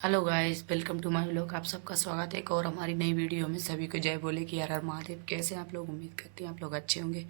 Hello guys, welcome to my vlog. आप सबका स्वागत है एक और हमारी नई वीडियो में। सभी को जय बोले कि हर हर महादेव। कैसे हैं आप लोग? उम्मीद करते हैं आप लोग अच्छे होंगे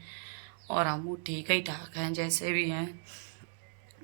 और हम ठीक ही ठाक हैं जैसे भी हैं।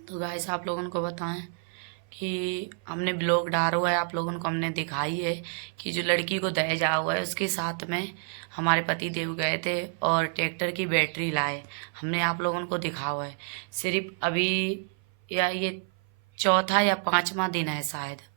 तो गाइस, आप लोगों को बताएं कि हमने ब्लॉग डाला हुआ है, आप लोगों को हमने दिखाई है कि जो लड़की को दहेज आया हुआ है उसके साथ में हमारे पति देव गए थे और ट्रैक्टर की बैटरी लाए। हमने आप लोगों को दिखा हुआ है। सिर्फ अभी या ये चौथा या पांचवा दिन है, शायद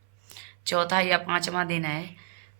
चौथा या पांचवा दिन है।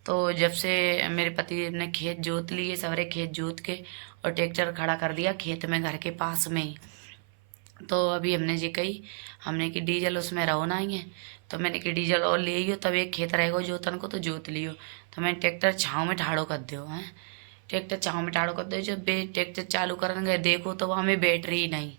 तो जब से मेरे पति ने खेत जोत लिए, सवरे खेत जोत के और ट्रैक्टर खड़ा कर दिया खेत में घर के पास में ही। तो अभी हमने जी कही, हमने कि डीजल उसमें रहो ना ही है। तो मैंने कि डीजल और ले आइयो, तब एक खेत रहेगा जोतन को तो जोत लियो। तो मैंने ट्रैक्टर छाँव में ठाड़ो कर दो है। ट्रैक्टर छाँव में ठाड़ो कर दो। जब ट्रैक्टर चालू करने गए देखो तो वहाँ में बैटरी ही नहीं,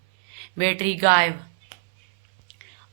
बैटरी गायब।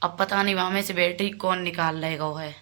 अब पता नहीं वहाँ में से बैटरी कौन निकाल लेगा वो है।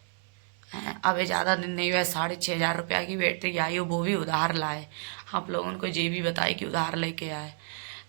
अबे ज़्यादा दिन नहीं हुआ, 6,500 रुपया की बैटरी आई हो, वो भी उधार लाए। आप लोगों को ये भी बताए कि उधार लेके आए।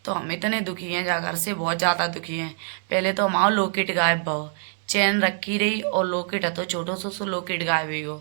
तो हम इतने दुखी हैं जाकर से, बहुत ज़्यादा दुखी हैं। पहले तो हमारा लॉकेट गायब बहु, चैन रखी रही और लॉकेट है तो छोटो सो लॉकेट गायब ही हो।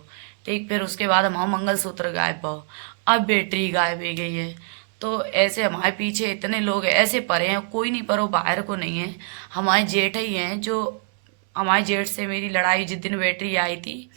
ठीक, फिर उसके बाद हमारा मंगलसूत्र गायब बहु, अब बैटरी गायब हो गई है। तो ऐसे हमारे पीछे इतने लोग ऐसे पड़े हैं, कोई नहीं परो बाहर को नहीं है। हमारे जेठ ही हैं जो, हमारे जेठ से मेरी लड़ाई जिस दिन बैटरी आई थी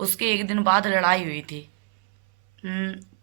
उसके एक दिन बाद लड़ाई हुई थी।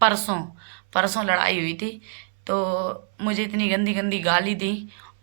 परसों परसों लड़ाई हुई थी। तो मुझे इतनी गंदी गंदी गाली दी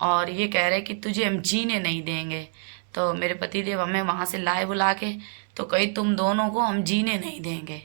और ये कह रहे कि तुझे हम जीने नहीं देंगे। तो मेरे पति देव हमें वहाँ से लाए बुला के, तो कही तुम दोनों को हम जीने नहीं देंगे।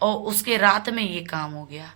और उसके रात में ये काम हो गया।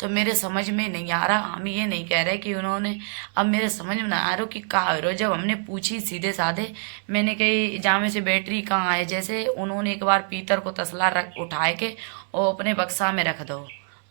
तो मेरे समझ में नहीं आ रहा, हम ये नहीं कह रहे कि उन्होंने, अब मेरे समझ में ना आ रहा कि कहा हो रहा। जब हमने पूछी सीधे साधे, मैंने कही जामे से बैटरी कहाँ है, जैसे उन्होंने एक बार पीतर को तसला रख उठाए के और अपने बक्सा में रख दो,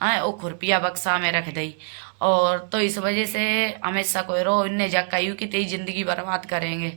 हाँ वो खुरपिया बक्सा में रख दी। और तो इस वजह से हमें शक हो रहा, इनने जा कही कि तेरी जिंदगी बर्बाद करेंगे।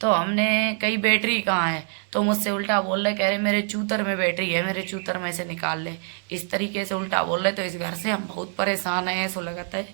तो हमने कही बैटरी कहाँ है, तो मुझसे उल्टा बोल रहे, कह रहे मेरे चूतर में बैटरी है, मेरे चूतर में से निकाल ले। इस तरीके से उल्टा बोल रहे। तो इस घर से हम बहुत परेशान हैं। ऐसा लगता है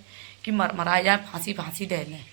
कि मर मरा जाए, फांसी फांसी दे लें।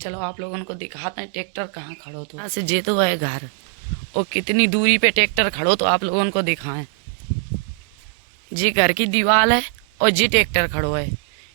चलो आप लोगों को दिखाते हैं ट्रैक्टर कहाँ खड़ो तो, यहाँ से जे तो है घर और कितनी दूरी पे ट्रैक्टर खड़ो तो आप लोगों को दिखाएं। जी घर की दीवार है और जी ट्रैक्टर खड़ो है,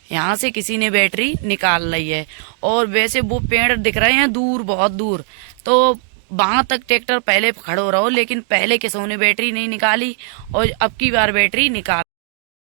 यहाँ से किसी ने बैटरी निकाल ली है। और वैसे वो पेड़ दिख रहे हैं दूर, बहुत दूर, तो वहां तक ट्रैक्टर पहले खड़ो रहो, लेकिन पहले किसी ने बैटरी नहीं निकाली और अब की बार बैटरी निकाल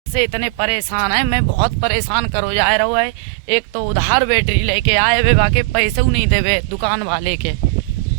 से इतने परेशान है। मैं बहुत परेशान करो जा रहा है। एक तो उधार बैटरी लेके आए वे, बाकी पैसे नहीं देवे दुकान वाले के।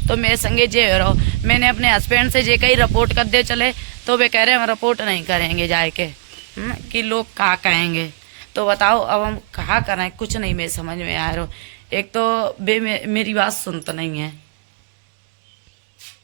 तो मेरे संगे जे रहो, मैंने अपने हस्बैंड से जे कहीं रिपोर्ट कर दे चले, तो वे कह रहे हम रिपोर्ट नहीं करेंगे जाए के, कि लोग क्या कहेंगे। तो बताओ अब हम कहाँ करें, कुछ नहीं मेरे समझ में आ रहा। एक तो मेरी बात सुनते नहीं है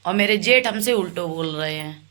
और मेरे जेठ हमसे उल्टो बोल रहे हैं।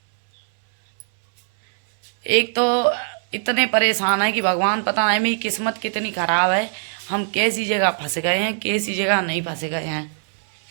एक तो इतने परेशान है कि भगवान पता नहीं मेरी किस्मत कितनी खराब है। हम कैसी जगह फंस गए हैं, कैसी जगह नहीं फंस गए हैं।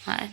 हाँ,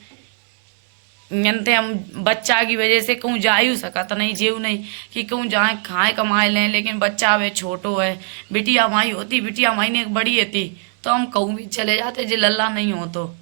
जानते हम बच्चा की वजह से कहूँ जा ही सकता नहीं, जेव नहीं कि कहूँ जाए खाए कमाए लें, लेकिन बच्चा वे छोटो है। बिटिया माई होती, बिटिया माई ने एक बड़ी थी तो हम कहूँ भी चले जाते, जे लल्ला नहीं हो तो,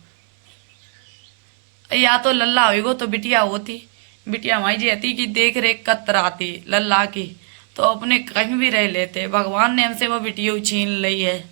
या तो लल्ला होगो तो बिटिया होती। बिटिया माई जी हती कि देख रेख कतर आती लल्ला की, तो अपने कहीं भी रह लेते। भगवान ने हमसे वो बिटिया छीन ली है।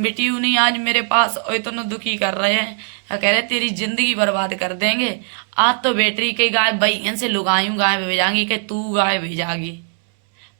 बिटियू नहीं आज मेरे पास और इतना दुखी कर रहे हैं, कह रहे तेरी जिंदगी बर्बाद कर देंगे। आज तो बैटरी के गाय भाई से लुगायूं गाय भेजागी कि तू गाय भेजागी।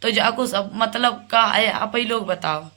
तो जाको सब मतलब का है, आप ही लोग बताओ।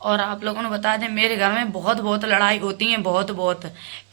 और आप लोगों ने बता दें मेरे घर में बहुत बहुत लड़ाई होती है, बहुत बहुत।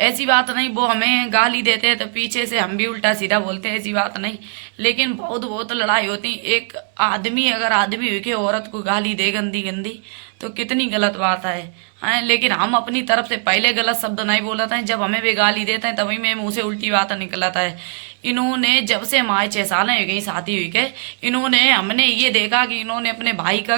ऐसी बात नहीं वो हमें गाली देते हैं तो पीछे से हम भी उल्टा सीधा बोलते हैं, ऐसी बात नहीं। लेकिन बहुत बहुत लड़ाई होती है। एक आदमी अगर आदमी हुई के औरत को गाली दे गंदी गंदी तो कितनी गलत बात है। हाँ, लेकिन हम अपनी तरफ से पहले गलत शब्द नहीं बोलता है, जब हमें वे गाली देते हैं तभी मेरे मुंह से उल्टी बात निकलता है। इन्होंने जब से हमारे 6 साल हो गई शादी हुई के, इन्होंने हमने ये देखा कि इन्होंने अपने भाई का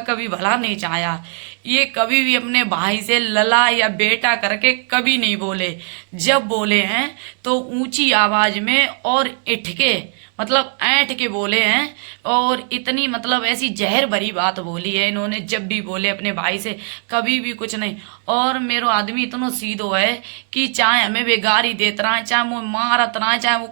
कभी भला नहीं चाहा। ये कभी भी अपने भाई से लला या बेटा करके कभी नहीं बोले। जब बोले हैं तो ऊंची आवाज में और इठ के मतलब ऐंठ के बोले हैं। और इतनी मतलब ऐसी जहर भरी बात बोली है इन्होंने, जब भी बोले अपने भाई से, कभी भी कुछ नहीं। और मेरो आदमी इतना सीधो है कि चाहे हमें बेगारी देत रहा है, चाहे वो मारत रहा है, चाहे वो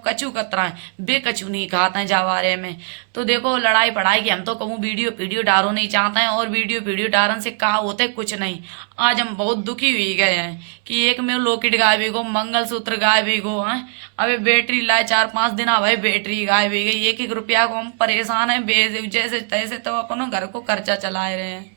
कचू कत रहा है, बेकचू नहीं कहते हैं जावारे में। तो देखो लड़ाई पढ़ाई की हम तो कहूँ वीडियो वीडियो डालो नहीं चाहते हैं, और वीडियो डालन से का होते कुछ नहीं। आज हम बहुत दुखी हुई गए हैं कि एक में लॉकेट गायब गो, मंगलसूत्र गायब गो है। अबे बैटरी लाए 4-5 दिन भाई बैटरी गायब गई, 1-1 रुपया को हम परेशान है, जैसे तैसे तो अपनों घर को खर्चा चला रहे हैं।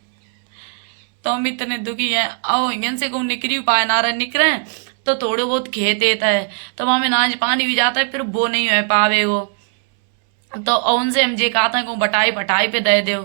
तो हम इतने दुखी हैं। आओ इंगन से को निकरी पाए ना रहे निकरे तो थोड़े बहुत खेत देता है, तो वहां में नाज पानी भी जाता है, फिर वो नहीं हो पावे वो। तो उनसे हम जे कहते हैं को बटाई बटाई पे दे दो,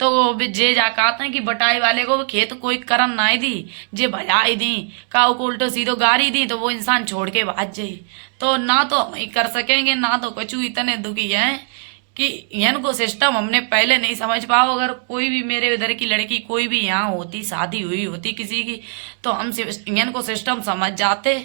तो वो भी जे जा कहते हैं कि बटाई वाले को खेत कोई करन ना दी, जे भजाई दी काऊ को उल्टो सीधो गाड़ी दी, तो वो इंसान छोड़ के भाग जाई। तो ना तो हम ही कर सकेंगे ना तो कचू इतने दुखी हैं कि इनको सिस्टम हमने पहले नहीं समझ पाओ। अगर कोई भी मेरे उधर की लड़की कोई भी यहाँ होती, शादी हुई होती किसी की, तो हम इनको सिस्टम समझ जाते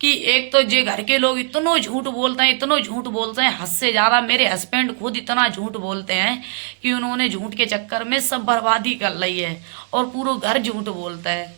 कि एक तो जे घर के लोग इतना झूठ बोलते हैं, इतना झूठ बोलते हैं, हद से ज़्यादा। मेरे हस्बैंड खुद इतना झूठ बोलते हैं कि उन्होंने झूठ के चक्कर में सब बर्बादी कर ली है, और पूरा घर झूठ बोलता है।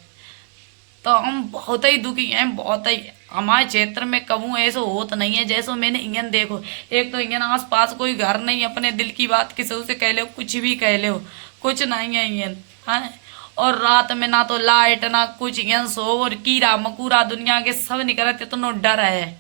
तो हम बहुत ही दुखी हैं, बहुत ही। हमारे क्षेत्र में कबू ऐसा होता नहीं है जैसो मैंने इंगन देखो। एक तो इंगन आस पास कोई घर नहीं, अपने दिल की बात किसी से कह लो, कुछ भी कह लो, कुछ नहीं है इंगन है। और रात में ना तो लाइट ना कुछ, इंगन सो और कीड़ा मकूड़ा दुनिया के सब निकलते, तो डर है।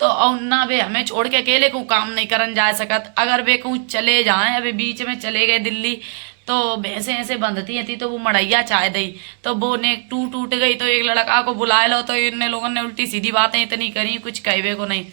तो और ना वे हमें छोड़ के अकेले को काम नहीं करन जा सकत। अगर वे कहूँ चले जाए, अभी बीच में चले गए दिल्ली, तो भैंसे ऐसे बंधती थी, तो वो मड़ैया चाय दी, तो वो ने टूट गई, तो एक लड़का को बुलाए लो, तो इन लोगों ने उल्टी सीधी बातें इतनी करी, कुछ कहवे को नहीं,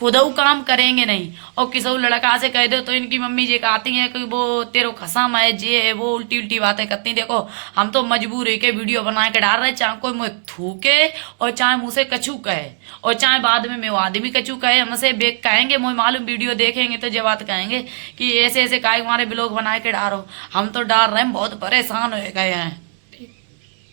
खुदऊ काम करेंगे नहीं। और किसी लड़का से कह दो तो इनकी मम्मी जी कहती हैं कि वो तेरो खसम है, जे है वो, उल्टी उल्टी बातें करती। देखो हम तो मजबूर है के वीडियो बना के डाल रहे, चाहे कोई मुँह थूके और चाहे मुँह से कछू कहे, और चाहे बाद में मैं आदमी कछू कहे, हमसे बेग कहेंगे, मुझे मालूम वीडियो देखेंगे तो जब बात कहेंगे कि ऐसे ऐसे काय हमारे ब्लॉग बना के डालो। हम तो डाल रहे हैं, बहुत परेशान हो गए हैं।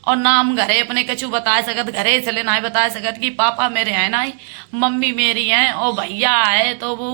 और ना हम घरे अपने कछु बता सकत, घरे इसलिए ना बता सकत कि पापा मेरे हैं ना, मम्मी मेरी हैं, और भैया है, तो वो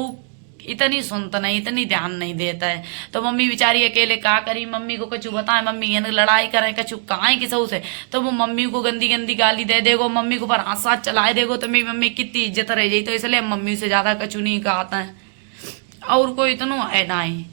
इतनी सुनता नहीं, इतनी ध्यान नहीं देता है। तो मम्मी बेचारी अकेले का करी, मम्मी को कछु बताए, मम्मी ये लड़ाई करे कछु कहाँ किसू से, तो वो मम्मी को गंदी गंदी गाली दे देगो, मम्मी को पर हाथ साथ चलाए देगो, तो मेरी मम्मी कितनी इज्जत रह जाई। तो इसलिए मम्मी से ज्यादा कछु नहीं कहता है, और कोई इतना है ना ही।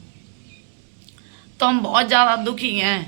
तो हम बहुत ज्यादा दुखी हैं।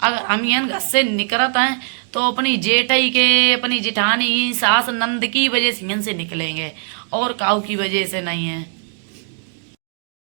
अगर हम यहाँ घर से निकलत हैं तो अपनी जेठाई के, अपनी जेठानी सास नंद की वजह से यहाँ से निकलेंगे, और काऊ की वजह से नहीं है।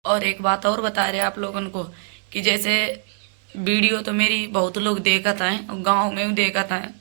और एक बात और बता रहे आप लोगों को कि जैसे वीडियो तो मेरी बहुत लोग देखत हैं, गांव में भी देखत हैं,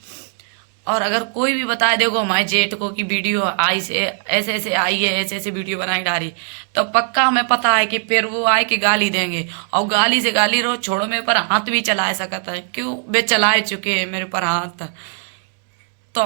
और अगर कोई भी बताए देखो हमारे जेठ को कि वीडियो आई से ऐसे ऐसे आई है, ऐसे ऐसे वीडियो बनाई डाली, तो पक्का हमें पता है कि फिर वो आए कि गाली देंगे, और गाली से गाली रो छोड़ो, मेरे पर हाथ भी चला सकता है, क्यों वे चलाए चुके हैं मेरे पर हाथ। तो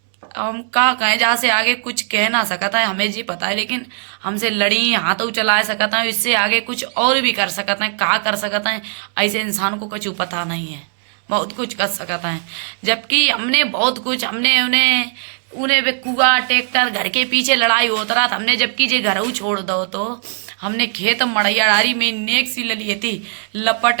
हम का कहें, जहाँ से आगे कुछ कह ना सकता है, हमें जी पता है, लेकिन हमसे लड़ी हाथों चला सकता है, इससे आगे कुछ और भी कर सकता है, का कर सकता है, ऐसे इंसान को कुछ पता नहीं है, बहुत कुछ कर सकता है। जबकि हमने बहुत कुछ, हमने उन्हें उन्हें वे कुआ ट्रैक्टर घर के पीछे लड़ाई होता रहा था, हमने जबकि जे घर छोड़ दो, तो हमने खेत मड़ैया डारी में नेक सी लिए थी, लपट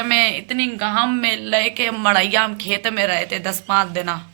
में इतनी गहम में लेके मड़ैया हम खेत में रहे थे 10-5 दिना।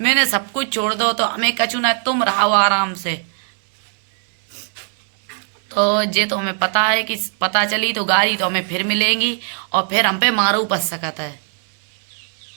मैंने सब कुछ छोड़ दो, तो हमें कछु ना, तुम रहो आराम से। तो जे तो हमें पता है कि पता चली तो गाड़ी तो हमें फिर मिलेंगी, और फिर हम पे मारू पस सकता है,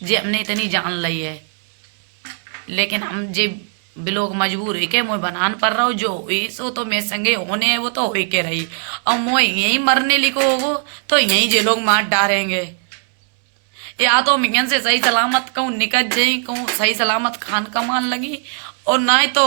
जे हमने इतनी जान ली है। लेकिन हम जे लोग मजबूर हुई के मुँह बनान पर रहो, जो हुई सो तो मेरे संगे होने है वो तो हुई के रही, और मुँह यहीं मरने लिखो होगो तो यहीं जे लोग मार डालेंगे। या तो मियन से सही सलामत कहूँ निकल जाई, कहूँ सही सलामत खान कमान लगी, और ना तो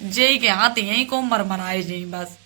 जे के हाथ यहीं को मर मराए जी बस।